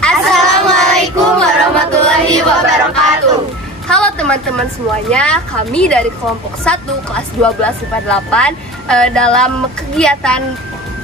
Assalamualaikum warahmatullahi wabarakatuh. Halo teman-teman semuanya, kami dari kelompok 1 kelas 12 IPA 8 dalam kegiatan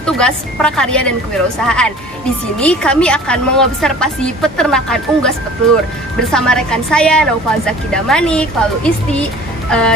tugas prakarya dan kewirausahaan. Di sini kami akan mengobservasi peternakan unggas petelur bersama rekan saya Naufal Zaki Damanik, lalu Isti,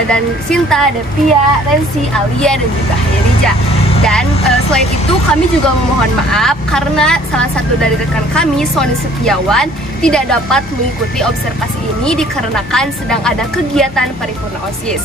dan Sinta, Devia, Rensi, Alia, dan juga Hairija. Dan selain itu kami juga memohon maaf karena salah satu dari rekan kami, Sony Setiawan, tidak dapat mengikuti observasi ini dikarenakan sedang ada kegiatan paripurna OSIS.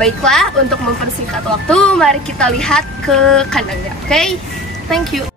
Baiklah, untuk mempersingkat waktu, mari kita lihat ke kandangnya. Oke? Thank you.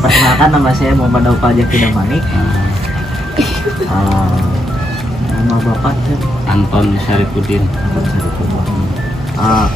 Perkenalkan, nama saya Muhammad Naufal Zaki Damanik. Nama bapak Anton Syarifuddin.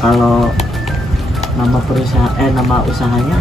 Kalau nama perusahaan, nama usahanya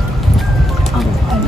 apa?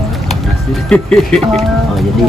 Oh, jadi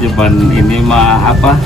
cuman ini mah apa,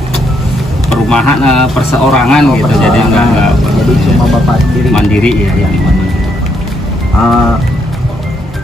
perumahan perseorangan gitu, jadi enggak jadi cuma bapak sendiri mandiri ya.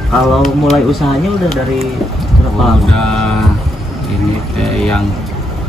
Kalau mulai usahanya udah dari berapa lama? Udah ini teh yang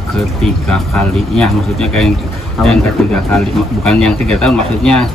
ketiga kalinya, maksudnya kayak yang ketiga kali, bukan yang 3 tahun, maksudnya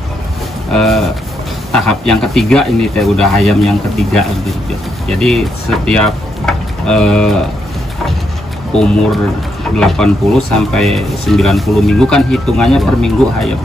tahap yang ketiga ini teh udah ayam yang ketiga gitu. Jadi setiap umur 80 sampai 90 minggu kan hitungannya per minggu ayam.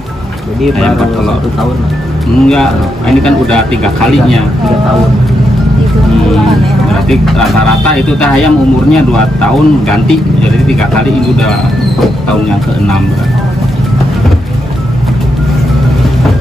Jadi ayam baru 1 tahun lah. Enggak, ini kan udah 3 kalinya. 3 tahun. Berarti rata-rata itu teh ayam umurnya 2 tahun ganti, jadi 3 kali, ini udah tahun yang ke-6 berarti.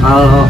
Kalau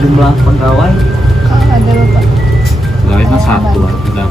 jumlah pegawai Ada Bapak. Pegawainya 1, udah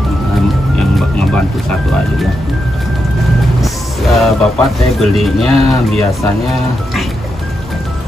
yang ngebantu 1 aja ya. Bapak teh belinya biasanya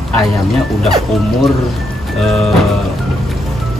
ayamnya udah umur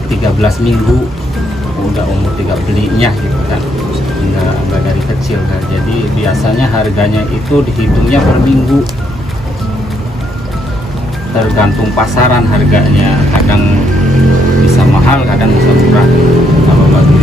13 minggu, udah umur 3 belinya gitu kan, enggak dari kecil kan. Jadi biasanya harganya itu dihitungnya per minggu, tergantung pasaran harganya, kadang bisa mahal, kadang bisa murah. Kalau lagi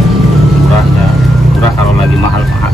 murah ya murah, kalau lagi mahal mahal,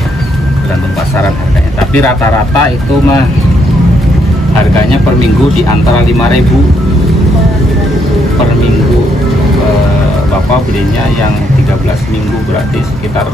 tergantung pasaran harganya. Tapi rata-rata itu mah harganya per minggu di antara 5.000 per minggu. Bapak belinya yang 13 minggu berarti sekitar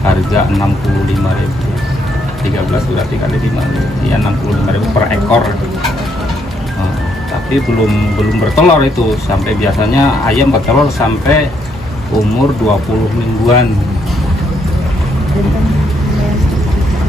harga 65.000. 13 berarti kali 5 ya 65.000 per ekor. Tapi belum bertelur itu, sampai biasanya ayam bertelur sampai umur 20 mingguan.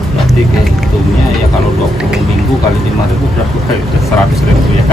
Berarti kayak hitungnya ya kalau 20 minggu kali 5.000 berapa? 100.000 ya.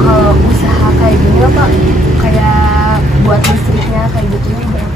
Kalau usaha kayak gini lah Pak, kayak buat listriknya kayak gitu ya?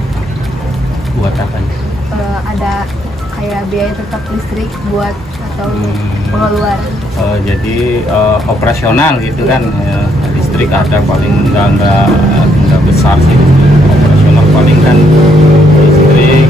Buat apa? Ada kayak biaya tetap listrik buat atau pengeluaran? Jadi operasional gitu kan, listrik ada paling enggak besar sih, operasional paling kan listrik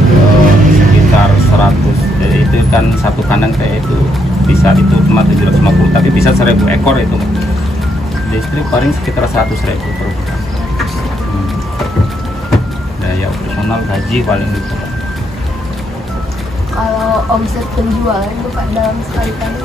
sekitar 100. Jadi itu kan satu kandang kayak itu bisa itu cuma 750, tapi bisa 1.000 ekor itu. Listrik paling sekitar 100.000 per bulan. Daya operasional gaji paling gitu. Kalau omset penjualan itu Pak dalam sekali kali?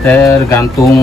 Tergantung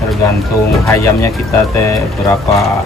tergantung ayamnya kita teh berapa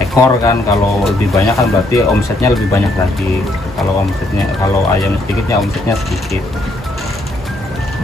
ekor kan. Kalau lebih banyak kan berarti omsetnya lebih banyak lagi. Kalau ayam sedikitnya omsetnya sedikit.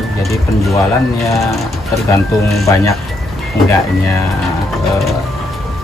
Jadi penjualannya tergantung banyak enggaknya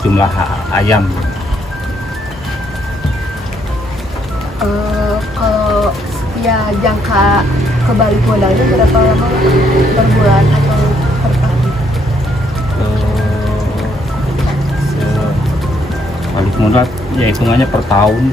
jumlah ayam. Kalau ya jangka kebalik modalnya berapa lama per bulan atau per tahun? Balik modal ya hitungannya per tahun.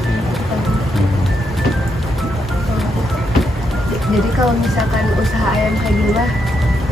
Jadi kalau misalkan usaha ayam kayak gini mah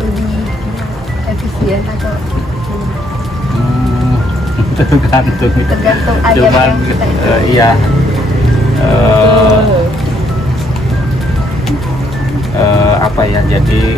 lebih efisien atau tergantung ayam cuman yang kita itu. iya apa ya, jadi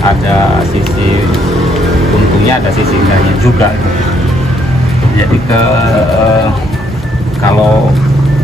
ada sisi untungnya, ada sisi enggaknya juga. Jadi kalau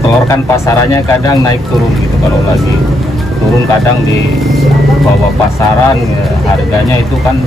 telur kan pasarannya kadang naik turun gitu, kalau lagi turun kadang di bawah pasaran harganya itu kan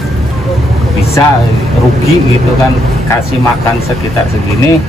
bisa rugi gitu kan, kasih makan sekitar segini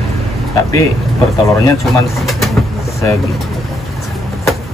tapi bertelurnya cuman segitu.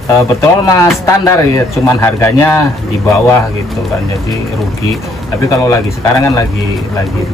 Betul mas, standar ya, cuman harganya di bawah gitu kan, jadi rugi. Tapi kalau lagi sekarang kan lagi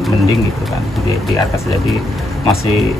mending gitu kan, di atas, jadi masih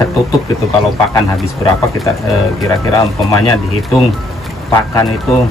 ketutup gitu. Kalau pakan habis berapa kita kira-kira umpamanya dihitung pakan itu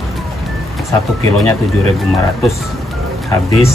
1 kilonya 7.500, habis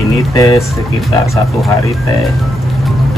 ini teh sekitar 1 hari teh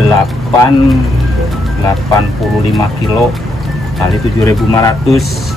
85 kilo kali 7.500,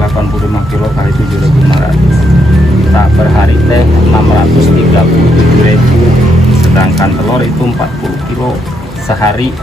85 kilo kali 7.500, tak per hari teh 637.000, sedangkan telur itu 40 kilo sehari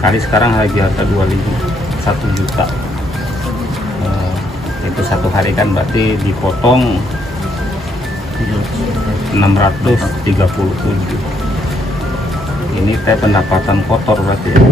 kali sekarang harga 25 1 juta. Itu 1 hari kan berarti dipotong 637. Ini teh pendapatan kotor berarti ya.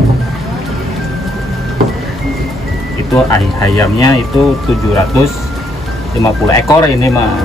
Itu ayamnya itu 750 ekor ini mah.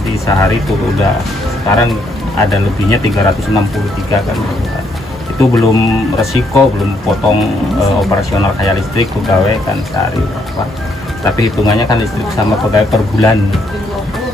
Jadi sehari itu udah sekarang ada lebihnya 363 kan. Itu belum resiko, belum potong operasional kayak listrik pegawai kan sehari berapa. Tapi hitungannya kan listrik sama pegawai per bulan.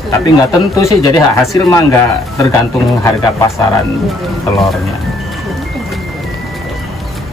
Tapi nggak tentu sih, jadi hasil mah nggak tergantung harga pasaran telurnya.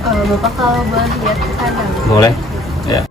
Bapak kalau boleh lihat ke kandang? Boleh ya.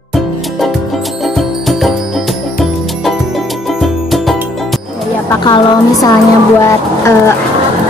Ya Pak, kalau misalnya buat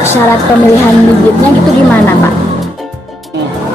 syarat pemilihan bibitnya gitu gimana Pak?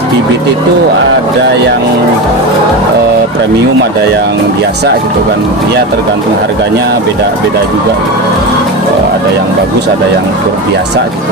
Bibit itu ada yang premium, ada yang biasa gitu kan, ya tergantung harganya, beda juga. Ada yang bagus, ada yang kurang biasa gitu.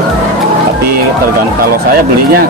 Tapi tergantung, kalau saya belinya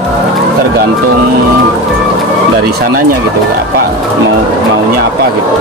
tergantung dari sananya gitu, apa maunya apa gitu.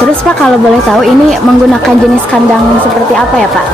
Terus Pak, kalau boleh tahu ini menggunakan jenis kandang seperti apa ya Pak?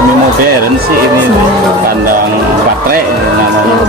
Semi modern sih ini, kandang baterai namanya.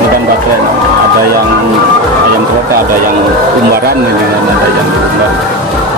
Bukan baterai, ada yang ayam pelota, ada yang umbaran ini, ada yang umbar.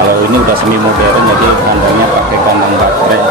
Kalau ini udah semi modern, jadi kandangnya pakai kandang baterai.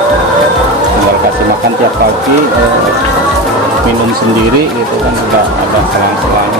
Tinggal kasih makan tiap pagi, minum sendiri gitu kan, ada selang-selang.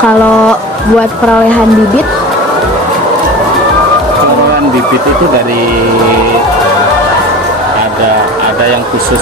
Kalau buat perolehan bibit? Perolehan bibit itu dari ada yang khusus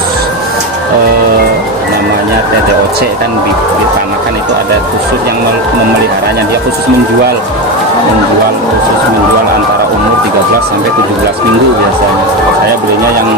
namanya TDOC kan, bibit tanakan itu ada khusus yang memeliharanya, dia khusus menjual antara umur 13 sampai 17 minggu biasanya. Saya belinya yang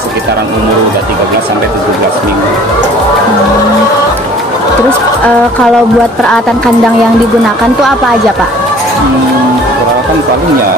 sekitaran umur udah 13 sampai 17 minggu. Terus kalau buat peralatan kandang yang digunakan tuh apa aja Pak? Peralatan paling ya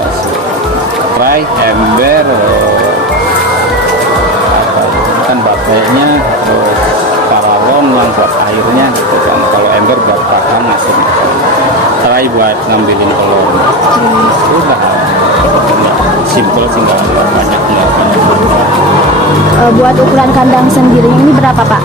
spray, ember, kan baterainya, paralon yang buat airnya gitu kan. Kalau ember buat pakan, ngasih tray buat ngambilin telur. Sudah simple sih, nggak banyak. Buat ukuran kandang sendiri ini berapa Pak?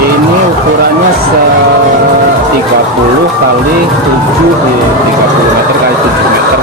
Ini ukurannya 30 kali 7, 30 meter kali 7 meter.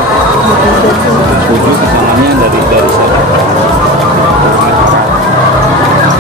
7 kesananya dari sana.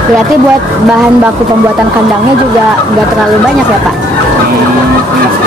Berarti buat bahan baku pembuatan kandangnya juga nggak terlalu banyak ya Pak?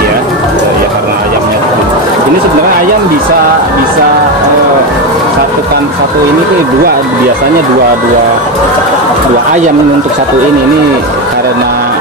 Iya, ya karena ayamnya ini sebenarnya ayam bisa satu ini tuh biasanya dua ayam untuk satu ini karena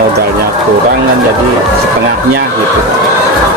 modalnya kurang kan, jadi setengahnya gitu,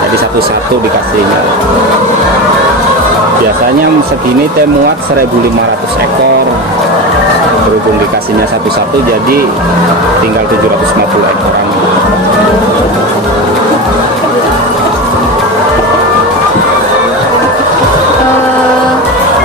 jadi satu-satu dikasihnya. biasanya segini teh muat 1.500 ekor. Berhubung dikasihnya satu-satu jadi tinggal 750 ekoran.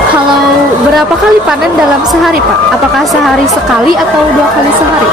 Kalau berapa kali panen dalam sehari Pak? Apakah sehari sekali atau 2 kali sehari?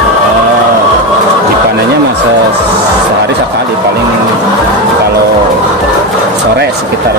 Dipanennya masa sehari sekali, paling kalau sore sekitar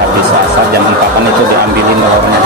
habis asar jam 4-an itu diambilin telurnya.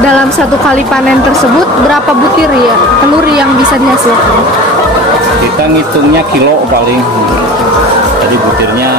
Dalam satu kali panen tersebut berapa butir ya telur yang bisa dihasilkan? Kita ngitungnya kilo paling. Jadi butirnya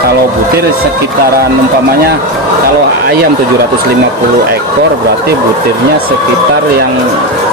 kalau butir sekitaran umpamanya kalau ayam 750 ekor berarti butirnya sekitar yang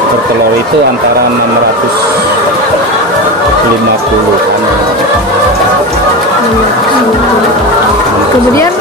bertelur itu antara 650. Kemudian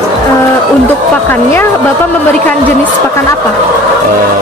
untuk pakannya Bapak memberikan jenis pakan apa?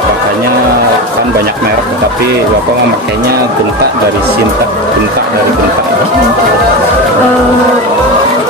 Pakannya kan banyak merek tetapi Bapak memakainya gentak dari Sinta, gentak dari gentak.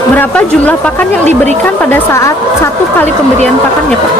Berapa jumlah pakan yang diberikan pada saat satu kali pemberian pakannya Pak?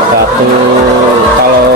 Kalau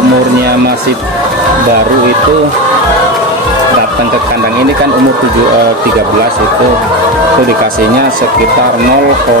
umurnya masih baru itu datang ke kandang ini kan umur 13 itu dikasihnya sekitar 0,9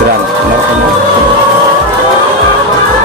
gram,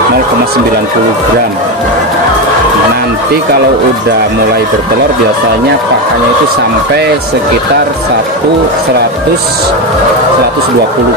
0,90 gram. Nanti kalau udah mulai bertelur biasanya pakannya itu sampai sekitar 120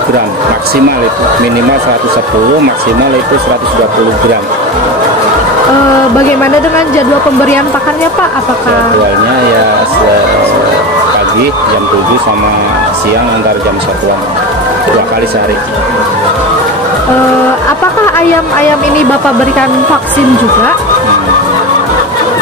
gram maksimal, itu minimal 110, maksimal itu 120 gram. Bagaimana dengan jadwal pemberian pakannya Pak? Apakah jadwalnya ya pagi jam 7 sama siang antar jam 1-an, 2 kali sehari. apakah ayam-ayam ini Bapak berikan vaksin juga?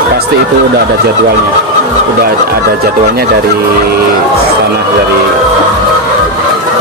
Pasti itu udah ada jadwalnya. Udah ada jadwalnya dari sana, dari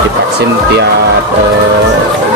divaksin tiap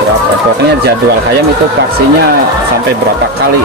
berapa, pokoknya jadwal ayam itu vaksinnya sampai berapa kali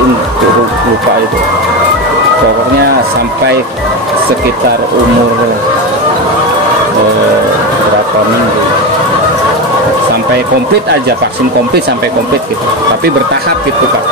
lupa itu. Pokoknya sampai sekitar umur berapa minggu sampai komplit aja, vaksin komplit sampai komplit gitu. Tapi bertahap gitu Pak.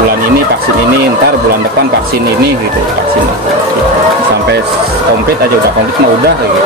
Bulan ini vaksin ini, ntar bulan depan vaksin ini gitu, vaksin sampai komplit aja, udah komplit mah udah gitu.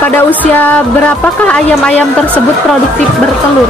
Pada usia berapakah ayam-ayam tersebut produktif bertelur?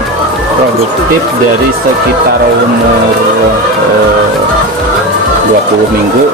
Produktif dari sekitar umur 20 minggu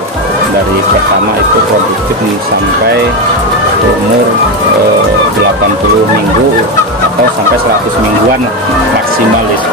dari pertama itu produktif sampai umur 80 minggu atau sampai 100 mingguan maksimal itu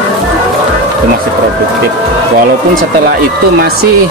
masih produktif. Walaupun setelah itu masih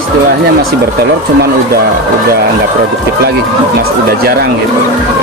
istilahnya masih bertelur, cuman udah nggak produktif lagi, udah jarang gitu,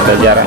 udah jarang.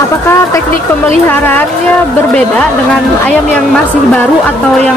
Apakah teknik pemeliharaannya berbeda dengan ayam yang masih baru atau yang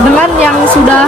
dengan yang sudah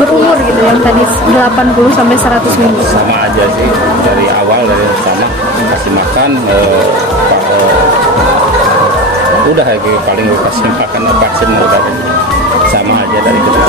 berumur gitu, yang tadi 80 sampai 100 minggu? Sama aja sih, dari awal dari sama kasih makan, udah lagi paling kasih makan vaksin udah sama aja dari kita.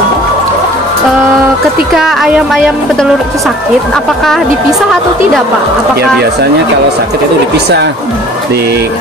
Ketika ayam-ayam petelur itu sakit, apakah dipisah atau tidak Pak? Apakah... Ya biasanya kalau sakit itu dipisah di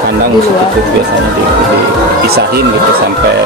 kandang khusus itu biasanya dipisahin gitu, sampai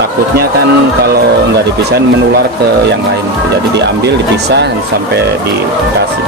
takutnya kan kalau nggak dipisahin menular ke yang lain. Jadi diambil, dipisah sampai dikasih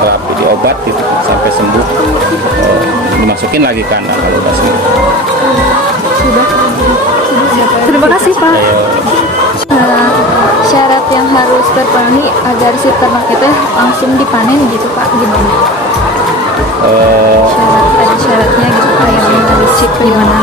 terapi, diobat gitu sampai sembuh, dimasukin lagi kandang kalau udah sembuh. Terima kasih Pak. Syarat yang harus terpenuhi agar si ternak itu langsung dipanen gitu Pak, gimana? Ada syaratnya gitu Pak, yang harus gimana?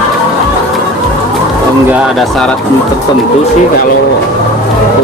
Enggak ada syarat tertentu sih. Kalau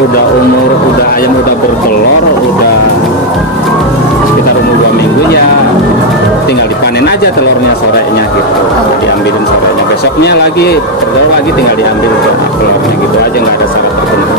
udah ayam udah bertelur, udah sekitar umur 2 minggu ya tinggal dipanen aja telurnya sorenya gitu, diambilin sorenya, besoknya lagi telur lagi tinggal diambil telurnya gitu aja, nggak ada syarat tertentu.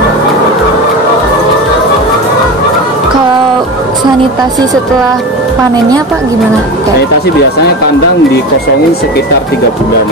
Kalau sanitasi setelah panennya Pak gimana? Sanitasi biasanya kandang dikosongin sekitar 3 bulan.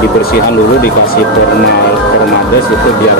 Dibersihkan dulu, dikasih formades itu biar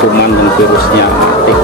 kuman dan virusnya mati.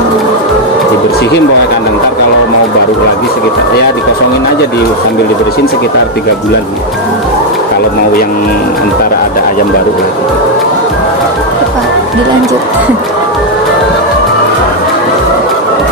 Dibersihkan dibersihin pokoknya kandang. Ntar kalau mau baru lagi sekitar ya dikosongin aja sambil dibersihin sekitar 3 bulan gitu. Kalau mau yang ntar ada ayam baru lagi. Pak, dilanjut.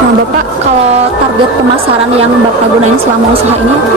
Nah, Bapak, kalau target pemasaran yang Bapak gunain selama usaha ini apa?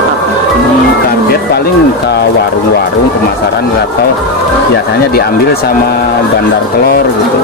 Target paling ke warung-warung pemasaran atau biasanya diambil sama bandar telur gitu.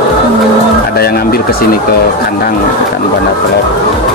Ada yang ngambil ke sini ke kandang kan bandar telur.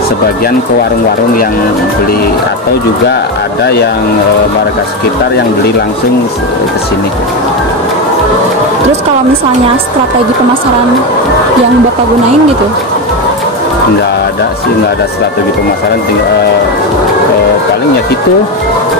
Sebagian ke warung-warung yang beli atau juga ada yang warga sekitar yang beli langsung ke sini. Terus kalau misalnya strategi pemasaran yang Bapak gunain gitu? Nggak ada strategi pemasaran, paling ya gitu,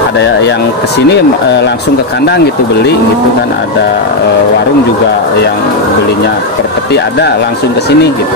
ada yang kesini langsung ke kandang gitu beli gitu kan, ada warung juga yang belinya per peti ada langsung ke sini gitu,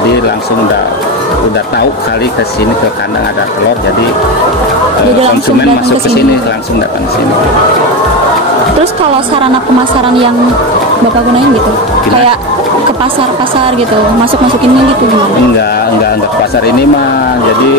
jadi langsung udah tahu kali ke sini ke kandang ada telur, jadi konsumen masuk ke sini langsung datang ke sini. Terus kalau sarana pemasaran yang Bapak gunain gitu, kayak ke pasar-pasar gitu, masukinnya gitu gimana? Enggak ke pasar ini mah, jadi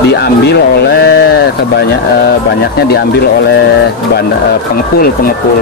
diambil oleh banyaknya diambil oleh pengepul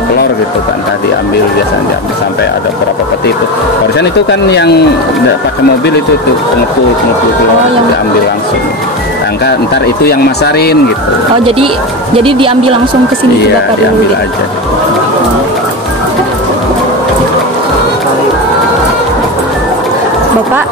telur gitu kan, tadi biasanya diambil sampai ada berapa peti itu. Barusan itu kan yang pakai mobil itu pengepul telur diambil langsung. Ntar itu yang masarin gitu. Oh, jadi diambil langsung ke sini ke Bapak dulu diambil gitu. aja. Bapak,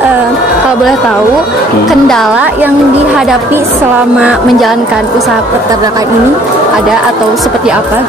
kalau boleh tahu, kendala yang dihadapi selama menjalankan usaha peternakan ini ada atau seperti apa?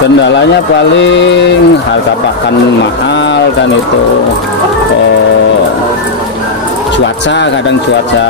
Kendalanya paling harga pakan mahal kan itu, kadang cuaca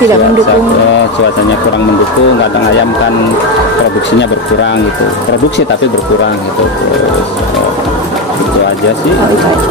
Tidak mendukung. Cuacanya kurang mendukung, kadang ayam kan produksinya berkurang gitu, produksi tapi berkurang gitu. Itu aja sih. Oh, itu aja.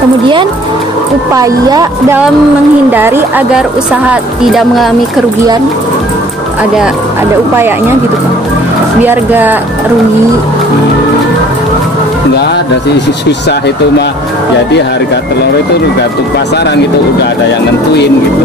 Kemudian upaya dalam menghindari agar usaha tidak mengalami kerugian, ada upayanya gitu Pak, biar gak rugi. Nggak ada sih, susah itu mah. Jadi harga telur itu tergantung pasaran gitu, udah ada yang nentuin gitu.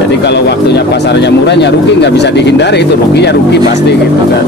Jadi kalau waktunya pasarnya murahnya rugi, nggak bisa dihindari, itu ruginya rugi pasti gitu kan.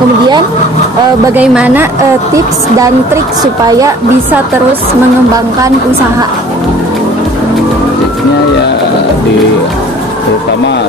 Kemudian bagaimana tips dan trik supaya bisa terus mengembangkan usaha? Tipsnya ya terutama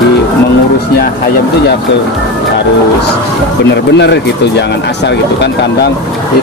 jadi mengurusnya ayam itu ya harus benar-benar gitu, jangan asal gitu kan, kandang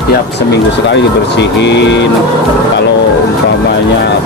tiap seminggu sekali dibersihin. Kalau umpamanya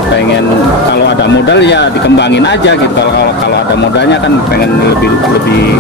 kalau ada modal ya dikembangin aja gitu, kalau ada modalnya kan pengen lebih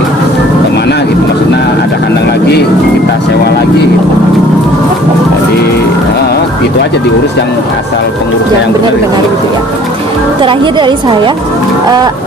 kemana gitu, maksudnya ada kandang lagi kita sewa lagi gitu. Jadi gitu aja diurus, yang asal pengurusnya yang benar gitu ya. Terakhir dari saya,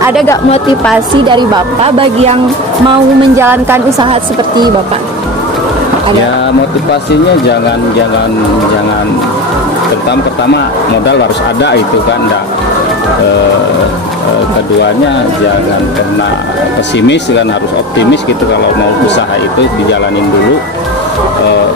ada gak motivasi dari Bapak bagi yang mau menjalankan usaha seperti Bapak? Ada? Ya motivasinya jangan pertama modal harus ada itu kan, keduanya jangan pernah pesimis kan, harus optimis gitu. Kalau mau usaha itu dijalanin dulu.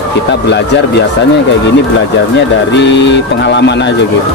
Kita belajar biasanya kayak gini, belajarnya dari pengalaman aja gitu.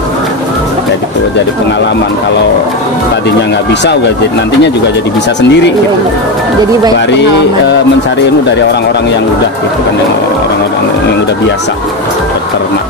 Jadi pengalaman, kalau tadinya nggak bisa, nantinya juga jadi bisa sendiri gitu. Jadi dari mencari ilmu dari orang-orang yang udah gitu kan, orang-orang yang udah biasa ternak.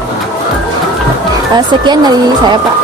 Sekian dari saya Pak.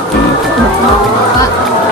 Pak,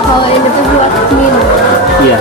kalau ini tuh buat minum. Iya.